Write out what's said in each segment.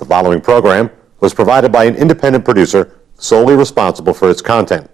The following program was provided by an independent producer solely responsible for its content.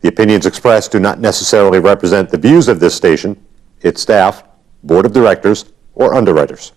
The opinions expressed do not necessarily represent the views of this station, its staff, board of directors, or underwriters.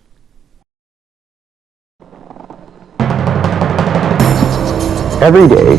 Every day,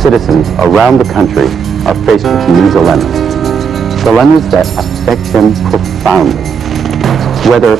citizens around the country are faced with new dilemmas that affect them profoundly. Whether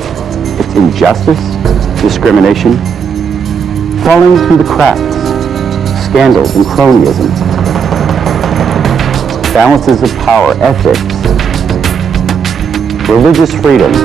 it's injustice, discrimination, falling through the cracks, scandals and cronyism, balances of power, ethics, religious freedoms,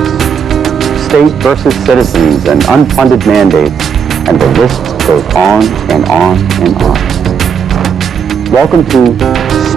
state versus citizens, and unfunded mandates, and the list goes on and on and on. Welcome to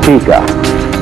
Speak Up.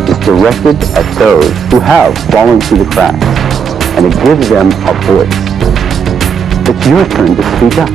It's directed at those who have fallen through the cracks, and it gives them a voice. It's your turn to speak up.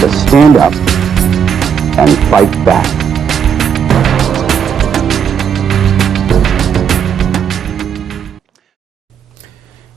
To stand up and fight back.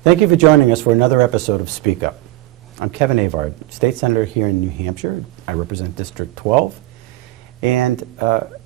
Thank you for joining us for another episode of Speak Up. I'm Kevin Avard, State Senator here in New Hampshire. I represent District 12. And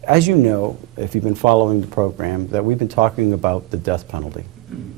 as you know, if you've been following the program, that we've been talking about the death penalty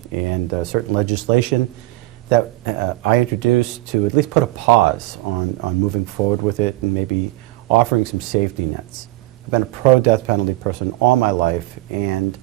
and certain legislation that I introduced to at least put a pause on moving forward with it and maybe offering some safety nets. I've been a pro-death penalty person all my life, and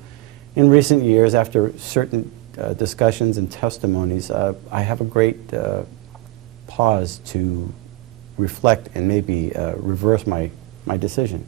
in recent years, after certain discussions and testimonies, I have a great pause to reflect and maybe reverse my decision.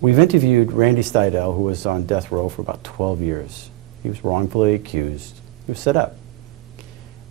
We've interviewed Randy Steidel, who was on death row for about 12 years. He was wrongfully accused. He was set up.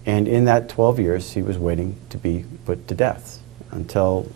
And in that 12 years, he was waiting to be put to death until,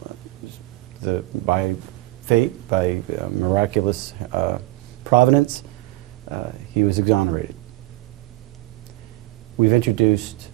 by fate, by miraculous providence, he was exonerated. We've introduced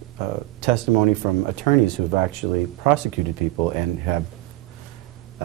testimony from attorneys who have actually prosecuted people and have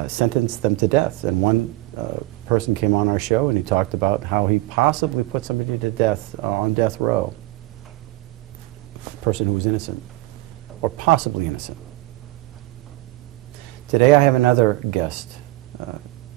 sentenced them to death. And one person came on our show and he talked about how he possibly put somebody to death on death row, a person who was innocent, or possibly innocent. Today I have another guest,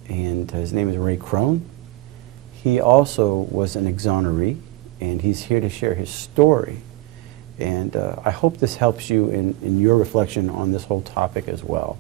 and his name is Ray Krone. He also was an exoneree, and he's here to share his story. And I hope this helps you in your reflection on this whole topic as well.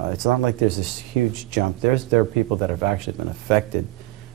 It's not like there's this huge jump. There are people that have actually been affected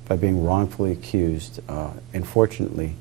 by being wrongfully accused. And fortunately,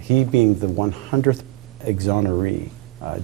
he being the 100th exoneree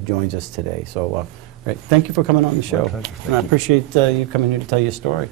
joins us today. So Ray, thank you for coming on the show. And I appreciate you coming here to tell your story.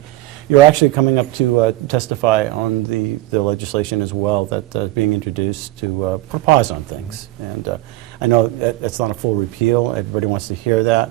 You're actually coming up to testify on the legislation as well that's being introduced to put a pause on things. And I know that's not a full repeal. Everybody wants to hear that.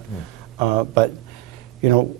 But, you know,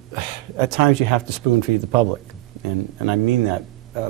at times you have to spoon feed the public. And I mean that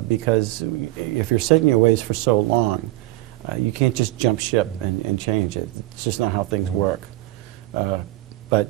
because if you're set in your ways for so long, you can't just jump ship and change it. It's just not how things work. But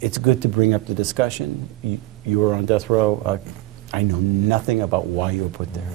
it's good to bring up the discussion. You were on death row. I know nothing about why you were put there.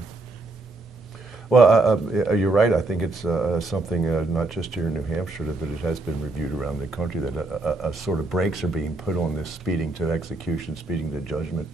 Well, you're right. I think it's something not just here in New Hampshire, but it has been reviewed around the country that sort of brakes are being put on this speeding to execution, speeding to judgment,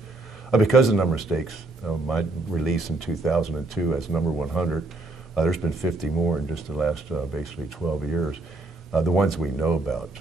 because of the number of stakes. My release in 2002 as number 100. There's been 50 more in just the last basically 12 years. The ones we know about.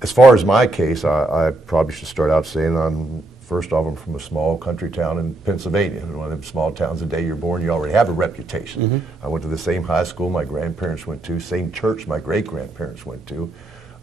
As far as my case, I probably should start out saying first off, I'm from a small country town in Pennsylvania. One of them small towns, the day you're born, you already have a reputation. Mm-hmm. I went to the same high school my grandparents went to, same church my great-grandparents went to.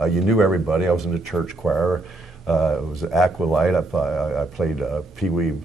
You knew everybody. I was in the church choir. I was an acolyte. I played Pee-wee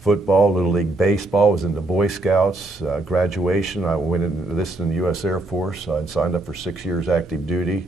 football, Little League baseball, was in the Boy Scouts. Graduation, I went and enlisted in the U.S. Air Force. I signed up for 6 years active duty.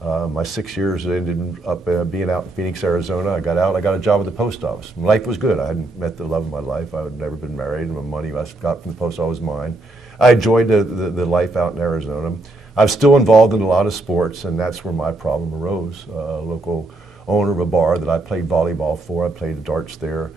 My 6 years ended up being out in Phoenix, Arizona. I got out, I got a job at the post office. Life was good. I hadn't met the love of my life. I had never been married, and the money I got from the post office was mine. I enjoyed the life out in Arizona. I was still involved in a lot of sports, and that's where my problem arose. A local owner of a bar that I played volleyball for, I played darts there,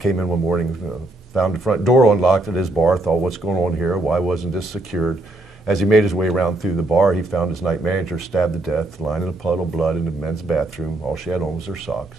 came in one morning, found the front door unlocked at his bar, thought, what's going on here? Why wasn't this secured? As he made his way around through the bar, he found his night manager stabbed to death, lying in a puddle of blood in the men's bathroom. All she had on was her socks.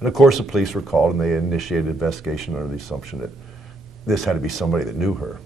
And of course, the police were called, and they initiated an investigation under the assumption that this had to be somebody that knew her.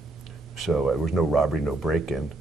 So there was no robbery, no break-in.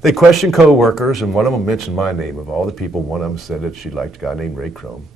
They questioned co-workers, and one of them mentioned my name. Of all the people, one of them said that she liked a guy named Ray Krone.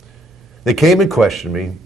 They came and questioned me.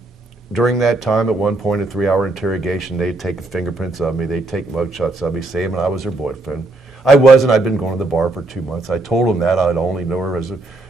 During that time, at one point, a 3-hour interrogation, they'd take fingerprints of me, they'd take mugshots of me, saying I was her boyfriend. I was, and I'd been going to the bar for 2 months. I told them that I'd only know her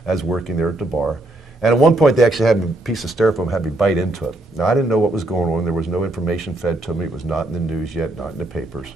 as working there at the bar. And at one point, they actually had a piece of styrofoam, had me bite into it. Now, I didn't know what was going on. There was no information fed to me. It was not in the news yet, not in the papers.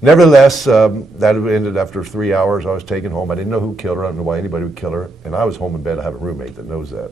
Nevertheless, that ended after 3 hours. I was taken home. I didn't know who killed her. I don't know why anybody would kill her. And I was home in bed. I have a roommate that knows that.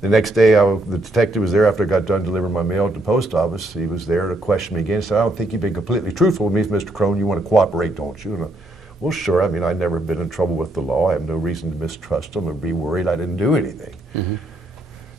The next day, the detective was there after I got done delivering my mail at the post office. He was there to question me again. He said, I don't think you've been completely truthful with me, Mr. Krone. You want to cooperate, don't you? And well, sure. I mean, I've never been in trouble with the law. I have no reason to mistrust him or be worried I didn't do anything. Mm-hmm.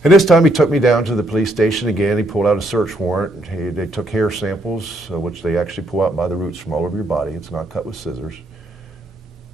And this time he took me down to the police station again. He pulled out a search warrant. They took hair samples, which they actually pull out by the roots from all over your body. It's not cut with scissors.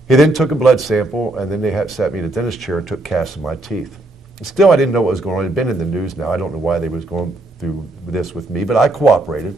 He then took a blood sample, and then they sat me in a dentist chair and took casts of my teeth. Still, I didn't know what was going on. It had been in the news now. I don't know why they was going through this with me, but I cooperated.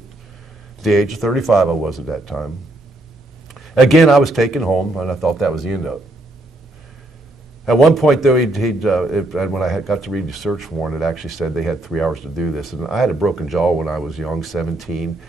At the age of 35, I was at that time. Again, I was taken home, and I thought that was the end of it. At one point, though, when I got to read the search warrant, it actually said they had 3 hours to do this. And I had a broken jaw when I was young, 17.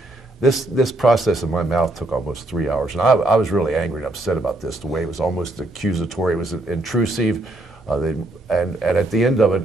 This process in my mouth took almost 3 hours. And I was really angry and upset about this, the way it was almost accusatory. It was intrusive. And at the end of it,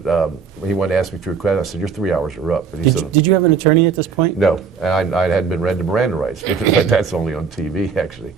he wanted to ask me through a question. I said, your 3 hours are up. And he said, did you have an attorney at this point? No. And I hadn't been read the Miranda rights. That's only on TV, actually.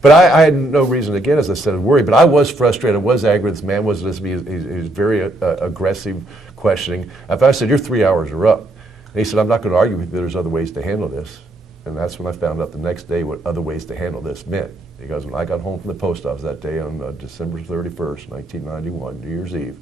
But I had no reason, again, as I said, to worry. But I was frustrated. I was angry. This man was listening to me. He was very aggressive, questioning. If I said, your 3 hours are up. And he said, I'm not going to argue with you. There's other ways to handle this. And that's when I found out the next day what other ways to handle this meant. Because when I got home from the post office that day on December 31st, 1991, New Year's Eve,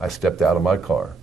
I stepped out of my car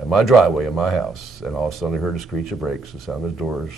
at my driveway in my house, and all of a sudden I heard a screech of brakes, the sound of doors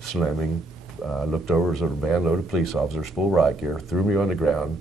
slamming. I looked over as a van load of police officers, full riot gear, threw me on the ground,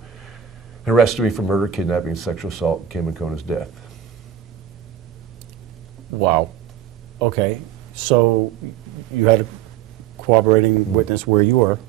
and arrested me for murder, kidnapping, sexual assault, and Kim and Kona's death. Wow. Okay. So you had a cooperating witness where you were,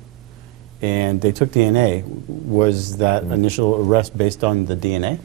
and they took DNA. Was that initial arrest based on the DNA?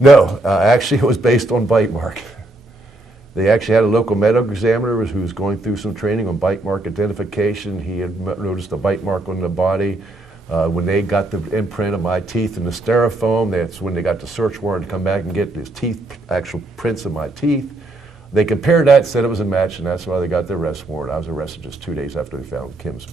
No, actually it was based on bite mark. They actually had a local medical examiner who was going through some training on bite mark identification. He had noticed a bite mark on the body. When they got the imprint of my teeth in the styrofoam, that's when they got the search warrant to come back and get his teeth, actual prints of my teeth. They compared that, said it was a match, and that's why they got the arrest warrant. I was arrested just 2 days after they found Kim's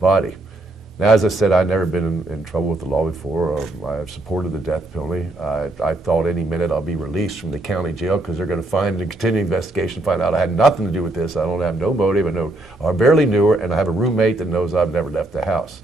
body. Now, as I said, I'd never been in trouble with the law before. I have supported the death penalty. I thought any minute I'll be released from the county jail because they're going to find and continue investigation, find out I had nothing to do with this. I don't have no motive. I barely knew her, and I have a roommate that knows I've never left the house.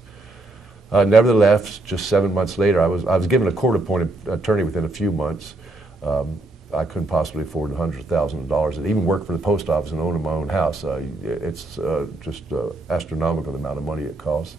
Nevertheless, just 7 months later, I was given a court-appointed attorney within a few months. I couldn't possibly afford the hundreds of thousands of dollars and even work for the post office and own my own house. It's just astronomical the amount of money it costs.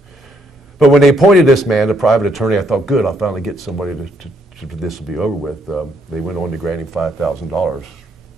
But when they appointed this man, the private attorney, I thought, good, I'll finally get somebody this will be over with. They went on to grant him $5,000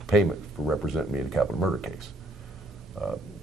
payment for representing me in a capital murder case.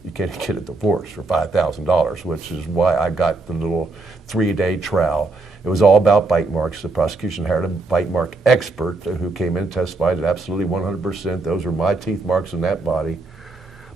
You can't get a divorce for $5,000, which is why I got the little 3-day trial. It was all about bite marks. The prosecution hired a bite mark expert who came in and testified that absolutely 100% those were my teeth marks in that body.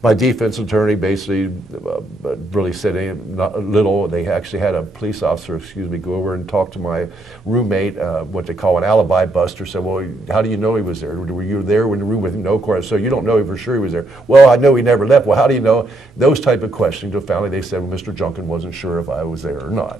My defense attorney basically really said not little. They actually had a police officer, go over and talk to my roommate, what they call an alibi buster. Said, well, how do you know he was there? Were you there in the room with him? No, of course. So you don't know for sure he was there. Well, I know he never left. Well, how do you know? Those type of questions. So finally they said, well, Mr. Junkin wasn't sure if I was there or not.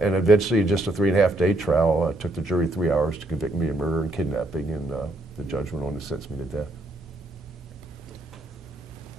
And eventually, just a 3.5-day trial, took the jury 3 hours to convict me of murder and kidnapping, and the judge went on to sentence me to death.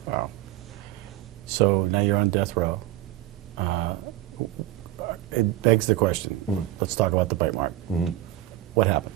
Wow. So now you're on death row. It begs the question. Mm-hmm. Let's talk about the bite mark. Mm-hmm. What happened?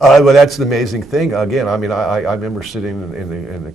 Well, that's the amazing thing. Again, I mean, I remember sitting in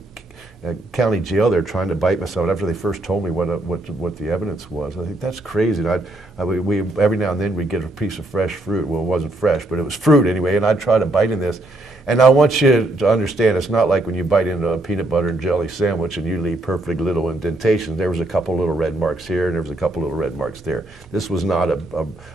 county jail there trying to bite myself after they first told me what the evidence was. I think that's crazy. And we every now and then we'd get a piece of fresh fruit. Well, it wasn't fresh, but it was fruit anyway, and I'd try to bite in this. And I want you to understand, it's not like when you bite into a peanut butter and jelly sandwich and you leave perfect little indentations. There was a couple little red marks here, and there was a couple little red marks there. This was not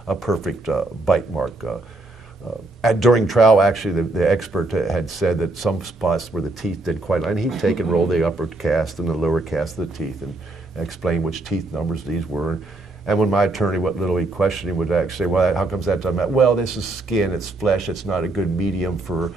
a perfect bite mark. During trial, actually, the expert had said that some spots where the teeth didn't quite line, he'd take and roll the upper cast and the lower cast of the teeth and explain which teeth numbers these were. And when my attorney, what little he questioned, he would actually say, well, how comes that doesn't matter? Well, this is skin, it's flesh, it's not a good medium for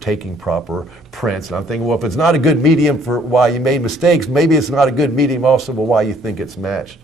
taking proper prints. And I'm thinking, well, if it's not a good medium for why you made mistakes, maybe it's not a good medium also for why you think it's a match.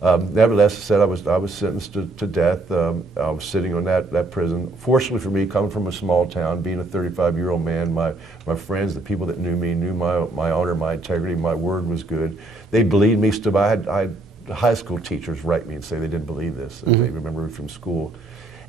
Nevertheless, I said I was sentenced to death. I was sitting on that prison. Fortunately for me, coming from a small town, being a 35-year-old man, my friends, the people that knew me, knew my honor, my integrity, my word was good. They believed me. I had high school teachers write me and say they didn't believe this. Mm-hmm. They remember me from school.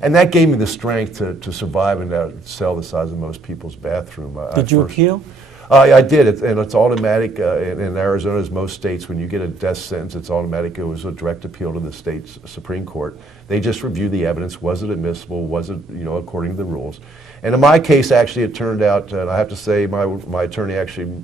And that gave me the strength to survive in that cell the size of most people's bathroom. Did you appeal? I did, and it's automatic in Arizona, as most states. When you get a death sentence, it's automatic. It was a direct appeal to the state's Supreme Court. They just review the evidence. Was it admissible? Was it, according to the rules? And in my case, actually, it turned out, and I have to say, my attorney actually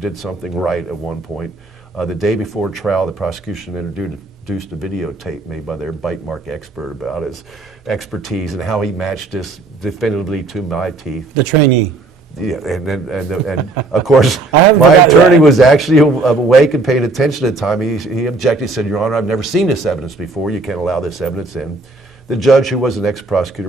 did something right at one point. The day before trial, the prosecution introduced a videotape made by their bite mark expert about his expertise and how he matched this definitively to my teeth. The trainee. Yeah, and of course, my attorney was actually awake and paying attention at the time. He objected. He said, "Your Honor, I've never seen this evidence before. You can't allow this evidence in." The judge, who was an ex-prosecutor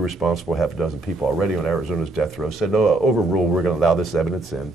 responsible for half a dozen people already on Arizona's death row, said, "No, overruled. We're going to allow this evidence in."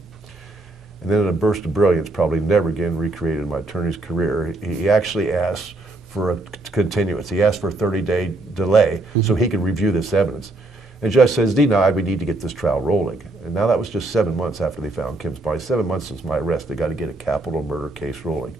And then in a burst of brilliance, probably never again recreated in my attorney's career, he actually asked for a continuance. He asked for a 30-day delay so he could review this evidence. And the judge says, denied, we need to get this trial rolling. And now that was just 7 months after they found Kim's body. 7 months since my arrest, they got to get a capital murder case rolling.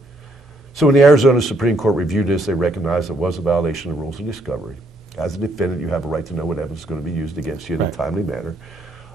So when the Arizona Supreme Court reviewed this, they recognized it was a violation of rules of discovery. As a defendant, you have a right to know what evidence is going to be used against you in a timely manner.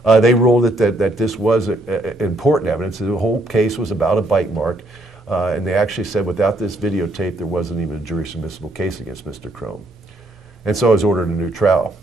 They ruled that this was important evidence. The whole case was about a bite mark. And they actually said without this videotape, there wasn't even a jury submissible case against Mr. Krone. And so I was ordered a new trial.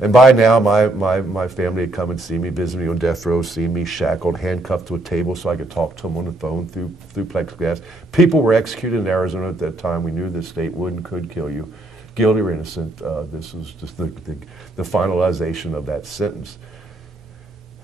And by now, my family had come and seen me, visited me on death row, seen me shackled, handcuffed to a table so I could talk to them on the phone through plexiglass. People were executed in Arizona at that time. We knew the state would and could kill you. Guilty or innocent, this was just the finalization of that sentence.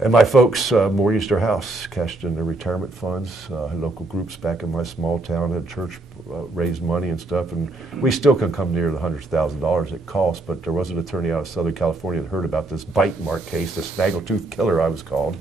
And my folks mortgaged their house, cashed in their retirement funds, had local groups back in my small town, had church raised money and stuff, and we still can come near the $100,000 it cost, but there was an attorney out of Southern California that heard about this bite mark case, this snaggletooth killer I was called.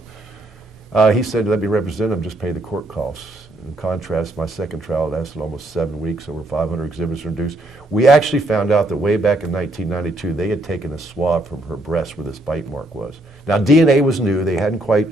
He said, let me represent him, just pay the court costs. In contrast, my second trial lasted almost 7 weeks, over 500 exhibits reduced. We actually found out that way back in 1992, they had taken a swab from her breast where this bite mark was. Now, DNA was new. They hadn't quite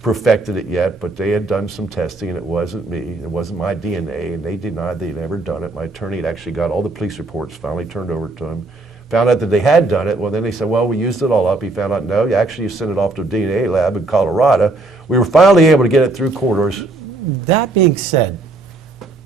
perfected it yet, but they had done some testing, and it wasn't me. It wasn't my DNA, and they denied they'd ever done it. My attorney had actually got all the police reports, finally turned over to him, found out that they had done it. Well, then they said, well, we used it all up. He found out, no, actually you sent it off to a DNA lab in Colorado. We were finally able to get it through corridors. That being said,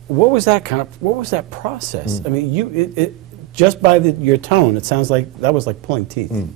what was that process? I mean, just by your tone, it sounds like that was like pulling teeth.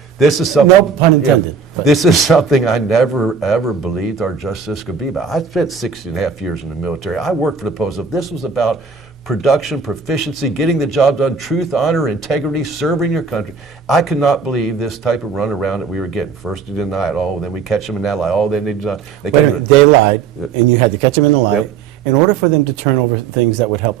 This is something. No pun intended. Yeah, this is something I never ever believed our justice could be about. I spent 16.5 years in the military. I worked for the post office. This was about production, proficiency, getting the job done, truth, honor, integrity, serving your country. I could not believe this type of runaround that we were getting. First, you deny it. Oh, then we catch them in that lie. Oh, then they deny. They lied, and you had to catch them in the lie in order for them to turn over things that would help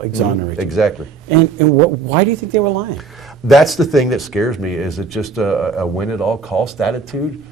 exonerate. Exactly. And why do you think they were lying? That's the thing that scares me. Is it just a win-at-all-cost attitude?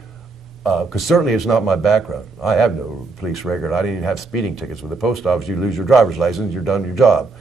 Because certainly it's not my background. I have no police record. I didn't even have speeding tickets. With the post office, you lose your driver's license, you're done your job.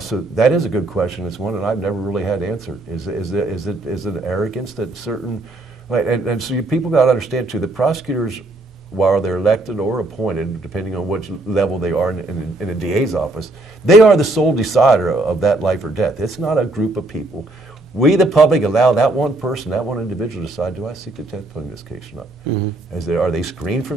So that is a good question. It's one that I've never really had answered. Is it arrogance that certain, and so people got to understand too, the prosecutors, while they're elected or appointed, depending on which level they are in a DA's office, they are the sole decider of that life or death. It's not a group of people. We, the public, allow that one person, that one individual to decide, do I seek the death penalty in this case or not? Are they screened for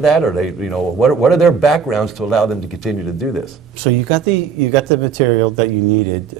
that? Are they, what are their backgrounds to allow them to continue to do this? So you got the material that you needed,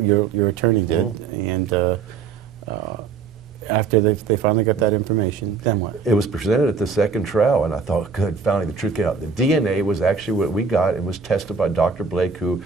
your attorney did, and after they finally got that information, then what? It was presented at the second trial, and I thought, good, finally the truth came out. The DNA was actually what we got, and was tested by Dr. Blake, who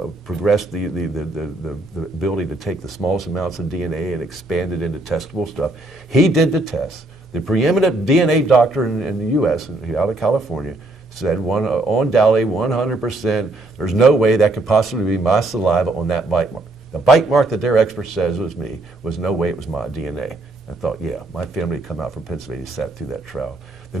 progressed the ability to take the smallest amounts of DNA and expand it into testable stuff. He did the test. The preeminent DNA doctor in the U.S., out of California, said undoubtedly, 100%, there's no way that could possibly be my saliva on that bite mark. The bite mark that their expert says was me was no way it was my DNA. I thought, yeah, my family had come out from Pennsylvania, sat through that trial. The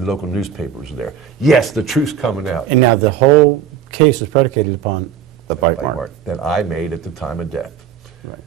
local newspapers were there. Yes, the truth's coming out. And now the whole case was predicated upon the bite mark that I made at the time of death. Right.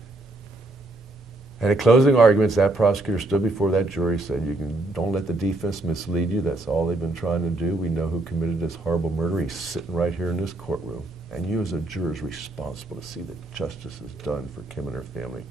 And at closing arguments, that prosecutor stood before that jury, said, don't let the defense mislead you. That's all they've been trying to do. We know who committed this horrible murder. He's sitting right here in this courtroom. And you as a juror is responsible to see that justice is done for Kim and her family.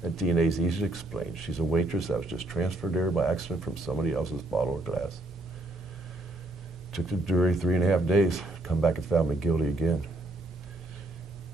That DNA is easy to explain. She's a waitress that was just transferred there by accident from somebody else's bottle or glass. Took the jury 3.5 days, come back and found me guilty again.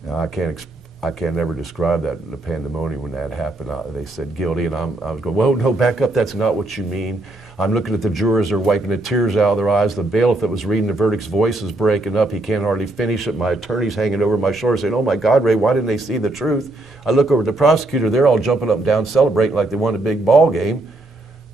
Now I can't ever describe the pandemonium when that happened. They said guilty, and I was going, well, no, back up, that's not what you mean. I'm looking at the jurors, they're wiping the tears out of their eyes. The bailiff that was reading the verdict's voice is breaking up. He can't hardly finish it. My attorney's hanging over my shoulder saying, oh my God, Ray, why didn't they see the truth? I look over at the prosecutor, they're all jumping up and down, celebrating like they won a big ball game.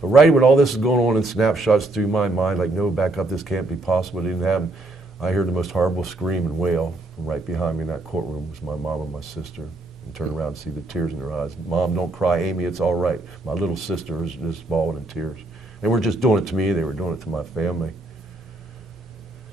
But right when all this is going on in snapshots through my mind, like, no, back up, this can't be possible, it didn't happen. I heard the most horrible scream and wail from right behind me in that courtroom was my mom and my sister. And turn around and see the tears in their eyes. Mom, don't cry, Amy, it's all right. My little sister is just bawling in tears. They weren't just doing it to me, they were doing it to my family.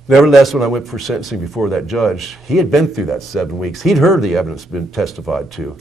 Nevertheless, when I went for sentencing before that judge, he had been through that 7 weeks. He'd heard the evidence been testified to.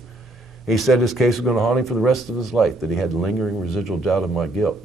He said this case was going to haunt him for the rest of his life, that he had lingering residual doubt of my guilt.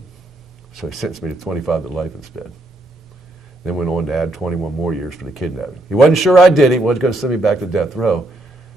So he sentenced me to 25 to life instead. Then went on to add 21 more years for the kidnapping. He wasn't sure I did it, he wasn't going to send me back to death row.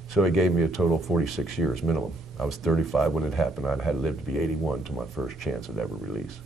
So he gave me a total of 46 years minimum. I was 35 when it happened. I'd had to live to be 81 to my first chance at ever release.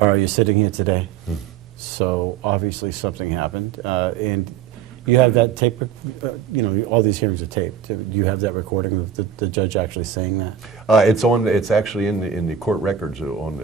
All right, you're sitting here today, so obviously something happened, and you have that tape, all these hearings are taped. Do you have that recording of the judge actually saying that? It's actually in the court records, on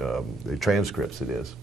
the transcripts it is.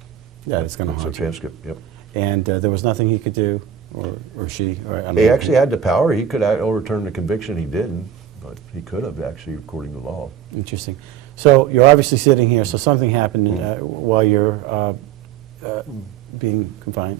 Yeah, it's going to haunt It's a transcript, yep. And there was nothing he could do, or she? Or, I don't He know. actually had the power. He could overturn the conviction. He didn't, but he could have actually, according to law. Interesting. So you're obviously sitting here, so something happened while you're being confined.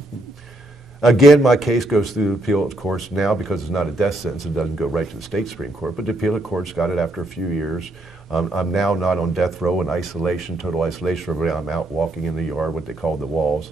Again, my case goes through the appeal courts now because it's not a death sentence. It doesn't go right to the state Supreme Court, but the appellate courts got it after a few years. I'm now not on death row in isolation, total isolation from everybody. I'm out walking in the yard, what they call the walls.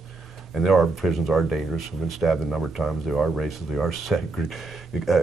And prisons are dangerous. I've been stabbed a number of times. They are racist. They are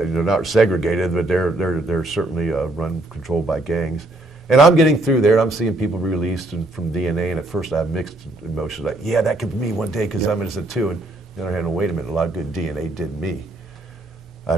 they're not segregated, but they're certainly controlled by gangs. And I'm getting through there. I'm seeing people released from DNA, and at first I have mixed emotions. Like, yeah, that could be me one day because I'm innocent too. And on the other hand, oh, wait a minute, a lot of good DNA did me.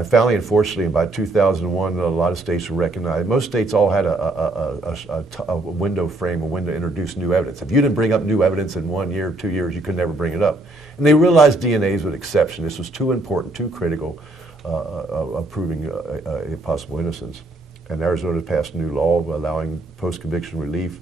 Finally, unfortunately, by 2001, a lot of states were recognized. Most states all had a window frame, a window to introduce new evidence. If you didn't bring up new evidence in 1 year, 2 years, you could never bring it up. And they realized DNA is an exception. This was too important, too critical of proving a possible innocence. And Arizona passed a new law allowing post-conviction relief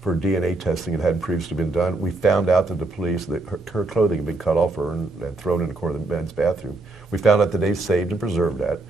for DNA testing. It hadn't previously been done. We found out that the police, that her clothing had been cut off her and thrown in the corner of the men's bathroom. We found out that they saved and preserved that.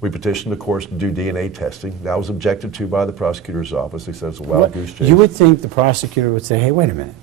We petitioned the courts to do DNA testing. That was objected to by the prosecutor's office. They said it's a wild goose chase. You would think the prosecutor would say, hey, wait a minute.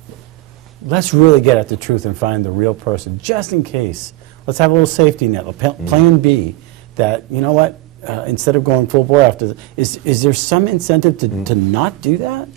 Let's really get at the truth and find the real person, just in case. Let's have a little safety net, a plan B, that, you know what, instead of going full bore after, is there some incentive to not do that?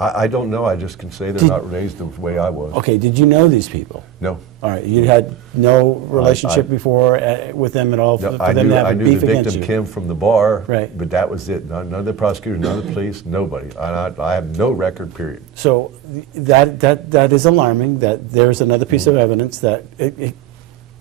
I don't know. I just can say they're not raised the way I was. Okay, did you know these people? No. All right, you had no relationship before with them at all, No, for them to have a beef the against victim, you? Kim, from the bar, Right. but that was it. None of the prosecutors, none of the police, nobody. I have no record, period. So that is alarming, that there's another piece of evidence that it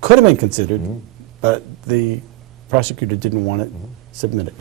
could have been considered, but the prosecutor didn't want it submitted.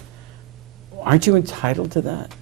aren't you entitled to that?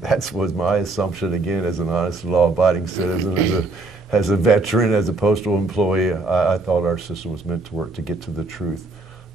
That was my assumption, again, as an honest, law-abiding citizen, as a veteran, as a postal employee. I thought our system was meant to work to get to the truth,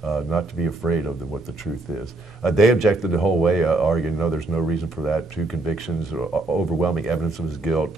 not to be afraid of what the truth is. They objected the whole way, arguing, no, there's no reason for that. 2 convictions, overwhelming evidence of his guilt.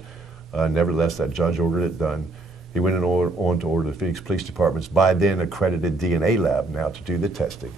Nevertheless, that judge ordered it done. He went on to order the Phoenix Police Department's by then accredited DNA lab now to do the testing.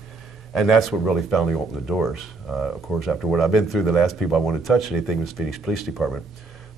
And that's what really finally opened the doors. Of course, after what I've been through, the last people I wanted to touch anything was Phoenix Police Department.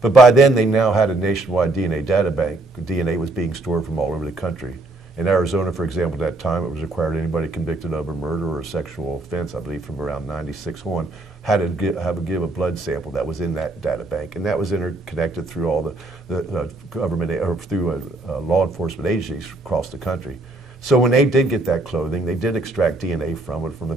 But by then, they now had a nationwide DNA data bank. DNA was being stored from all over the country. In Arizona, for example, at that time, it was required anybody convicted of a murder or a sexual offense, I believe from around 96 on, had to give a blood sample that was in that data bank. And that was interconnected through all the government, or through law enforcement agencies across the country. So when they did get that clothing, they did extract DNA from it, from the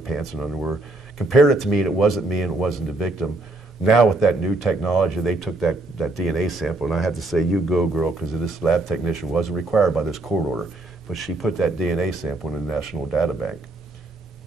pants and underwear, compared it to me, and it wasn't me and it wasn't the victim. Now with that new technology, they took that DNA sample, and I had to say, you go, girl, because this lab technician wasn't required by this court order. But she put that DNA sample in the National Data Bank.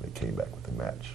They came back with a match.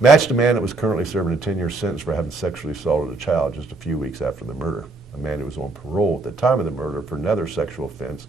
Matched a man that was currently serving a 10-year sentence for having sexually assaulted a child just a few weeks after the murder. A man who was on parole at the time of the murder for another sexual offense,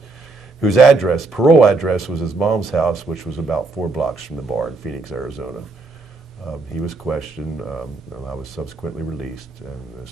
whose parole address was his mom's house, which was about 4 blocks from the bar in Phoenix, Arizona. He was questioned, and I was subsequently released, and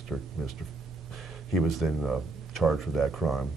he was then charged with that crime,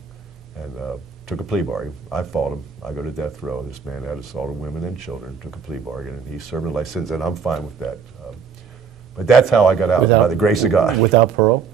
and took a plea bargain. I fought him. I go to death row. This man had assaulted women and children, took a plea bargain, and he's serving a life sentence, and I'm fine with that. But that's how I got out, by the grace of God. Without parole?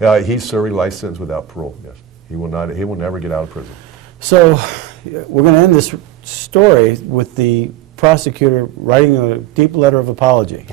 He's serving a life sentence without parole, yes. He will never get out of prison. So we're going to end this story with the prosecutor writing a deep letter of apology.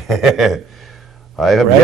I have Right?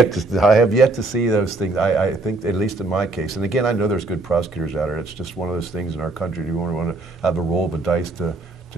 yet to see those things. I think, at least in my case, and again, I know there's good prosecutors out there. It's just one of those things in our country. You want to have a roll of the dice to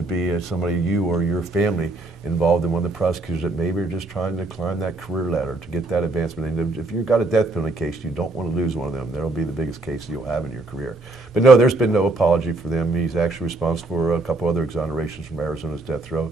be somebody, you or your family, involved in one of the prosecutors that maybe are just trying to climb that career ladder to get that advancement. And if you've got a death penalty case, you don't want to lose one of them. That'll be the biggest case you'll have in your career. But no, there's been no apology for them. He's actually responsible for a couple other exonerations from Arizona's death row.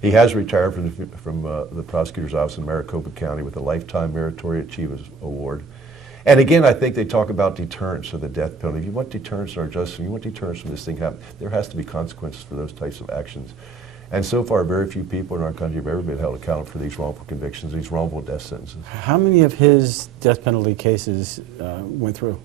He has retired from the prosecutor's office in Maricopa County with a Lifetime Meritorious Achievement Award. And again, I think they talk about deterrence of the death penalty. If you want deterrence in our justice, you want deterrence from this thing happening, there has to be consequences for those types of actions. And so far, very few people in our country have ever been held accountable for these wrongful convictions, these wrongful death sentences. How many of his death penalty cases went through?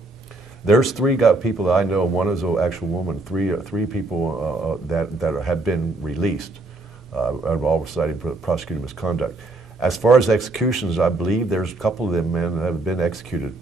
There's 3 people that I know. One is an actual woman. Three people that have been released, all citing prosecutor misconduct. As far as executions, I believe there's a couple of them men that have been executed.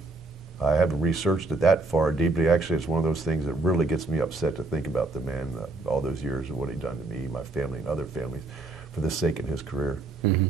I haven't researched it that far deeply. Actually, it's one of those things that really gets me upset to think about the man, all those years of what he'd done to me, my family, and other families for the sake of his career. Mm-hmm.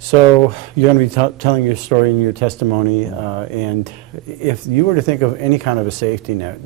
So you're going to be telling your story in your testimony, and if you were to think of any kind of a safety net,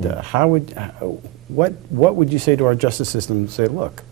what would you say to our justice system? Say, look,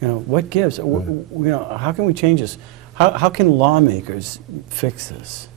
what gives? How can we change this? How can lawmakers fix this?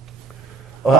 Well,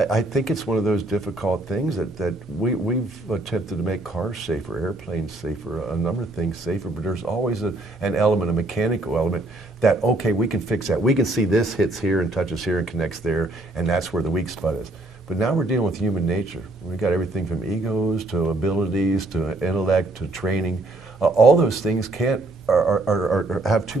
I think it's one of those difficult things that we've attempted to make cars safer, airplanes safer, a number of things safer, but there's always an element, a mechanical element, that, okay, we can fix that. We can see this hits here and touches here and connects there, and that's where the weak spot is. But now we're dealing with human nature. We've got everything from egos to abilities to intellect to training. All those things have too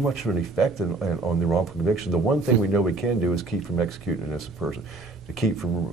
much of an effect on the wrongful conviction. The one thing we know we can do is keep from executing an innocent person, to keep from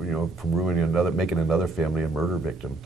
ruining making another family a murder victim.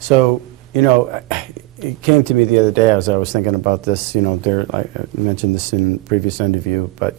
So, it came to me the other day as I was thinking about this. I mentioned this in a previous interview, but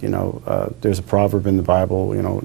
there's a proverb in the Bible.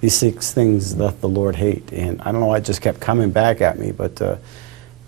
These 6 things doth the Lord hate, and I don't know. It just kept coming back at me. But the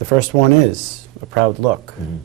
first one is a proud look. Mm-hmm.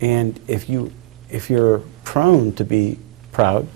And if you're prone to be proud,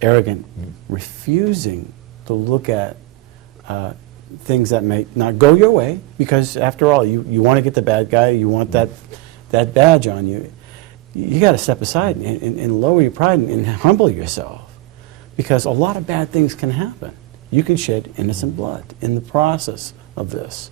arrogant, refusing to look at things that may not go your way, because after all, you want to get the bad guy, you want that badge on you, you got to step aside and lower your pride and humble yourself, because a lot of bad things can happen. You can shed innocent blood in the process of this.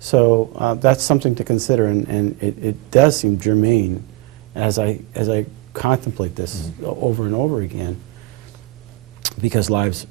So that's something to consider, and it does seem germane as I contemplate this over and over again, because lives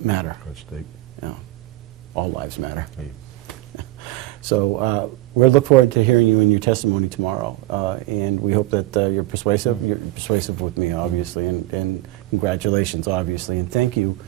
matter. At stake. You know, all lives matter. Hey. So we'll look forward to hearing you in your testimony tomorrow, and we hope that you're persuasive. You're persuasive with me, obviously, and congratulations, obviously, and thank you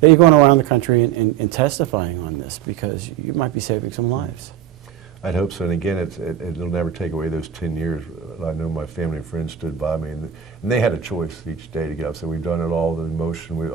that you're going around the country and testifying on this, because you might be saving some lives. I'd hope so. And again, it'll never take away those 10 years. I know my family and friends stood by me, and they had a choice each day to get up. So we've done it all, the emotion, we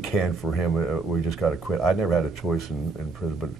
can for him. We just got to quit. I never had a choice in prison, but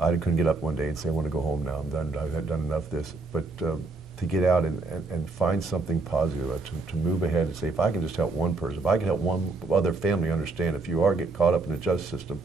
I couldn't get up one day and say, I want to go home now. I'm done. I've done enough of this. But to get out and find something positive, to move ahead and say, if I can just help one person, if I can help one other family understand, if you are get caught up in the justice system,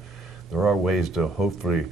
there are ways to hopefully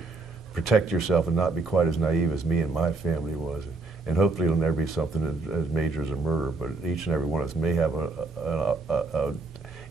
protect yourself and not be quite as naive as me and my family was. And hopefully it'll never be something as major as a murder, but each and every one of us may have a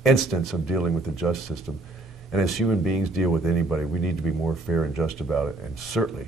instance of dealing with the justice system. And as human beings deal with anybody, we need to be more fair and just about it, and certainly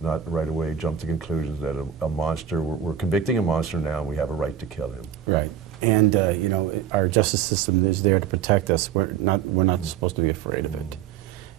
not right away jump to conclusions that a monster, we're convicting a monster now and we have a right to kill him. Right. And you know, our justice system is there to protect us. We're not supposed to be afraid of it.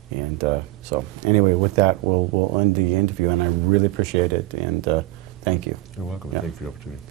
And so anyway, with that, we'll end the interview, and I really appreciate it, and thank you. You're welcome. Yeah. Thank you for the opportunity.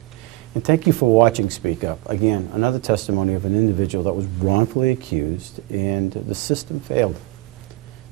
And thank you for watching Speak Up. Again, another testimony of an individual that was wrongfully accused, and the system failed.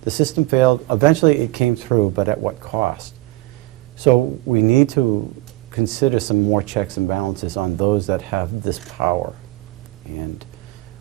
The system failed. Eventually it came through, but at what cost? So we need to consider some more checks and balances on those that have this power. And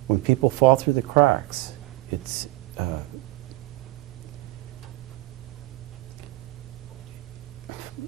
when people fall through the cracks, it's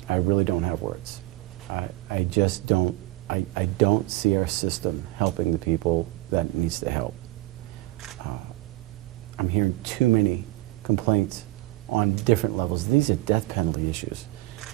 I really don't have words. I just don't, I don't see our system helping the people that it needs to help. I'm hearing too many complaints on different levels. These are death penalty issues.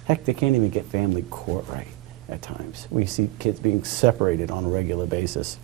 Heck, they can't even get family court right at times. We see kids being separated on a regular basis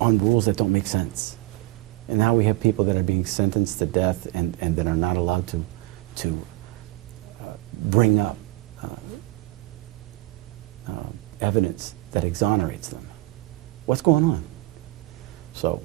on rules that don't make sense. And now we have people that are being sentenced to death and that are not allowed to bring up evidence that exonerates them. What's going on? So,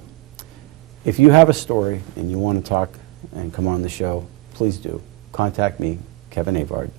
if you have a story and you want to talk and come on the show, please do. Contact me, Kevin Avard,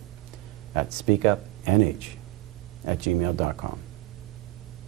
at speakupnh@gmail.com.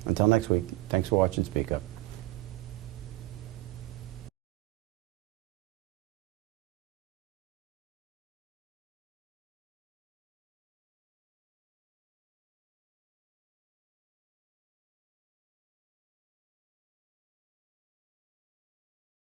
Until next week, thanks for watching Speak Up.